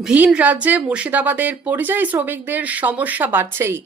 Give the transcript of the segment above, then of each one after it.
ভিন রাজ্যে মুর্শিদাবাদের পরিযায়ী শ্রমিকদের সমস্যা বাড়ছেই।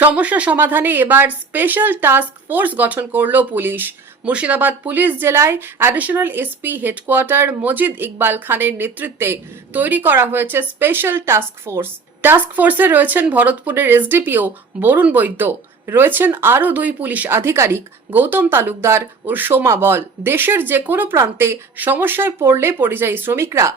সমস্যা সমাধানে এবার স্পেশাল টাস্ক ফোর্স গঠন করল পুলিশ। মুর্শিদাবাদ পুলিশ জেলায় additional SP headquarter Majid Iqbal খানের নেতৃত্বে তৈরি করা হয়েছে স্পেশাল টাস্ক ফোর্স। টাস্ক ফোর্সে রয়েছেন ভরতপুরের এসডিপিও বরুণ বৈদ্য, রয়েছেন আরও দুই পুলিশ আধিকারিক গৌতম তালুকদার ও সোমা বল। দেশের যে কোনো প্রান্তে সমস্যায় পড়লে পরিযায়ী শ্রমিকরা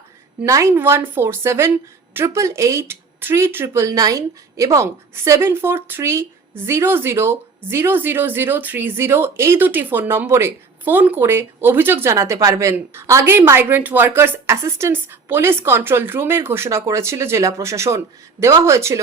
9147888399 এবং 7430000030 এই দুটি ফোন নম্বরে ফোন করে অভিযোগ জানাতে পারবেন। আগেই migrant workers assistance police control রুমের ঘোষণা করেছিল জেলা প্রশাসন। দেওয়া হয়েছিল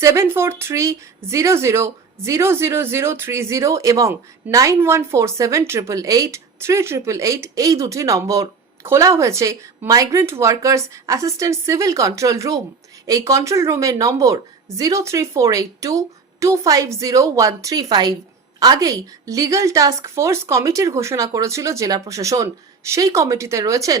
7430000030 এবং 9147888388 এই দুটি নম্বর। খোলা হয়েছে migrant workers assistant civil control room. এই কন্ট্রোল রুমের নম্বর 03482250135। আগেই লিগ্যাল টাস্ক ফোর্স কমিটির ঘোষণা করেছিল জেলা প্রশাসন। সেই কমিটিতে রয়েছেন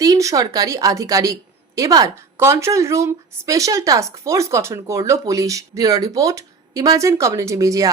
3 সরকারি আধিকারিক। এবার control room special task force গঠন করল police. Bureau report, emergent community media.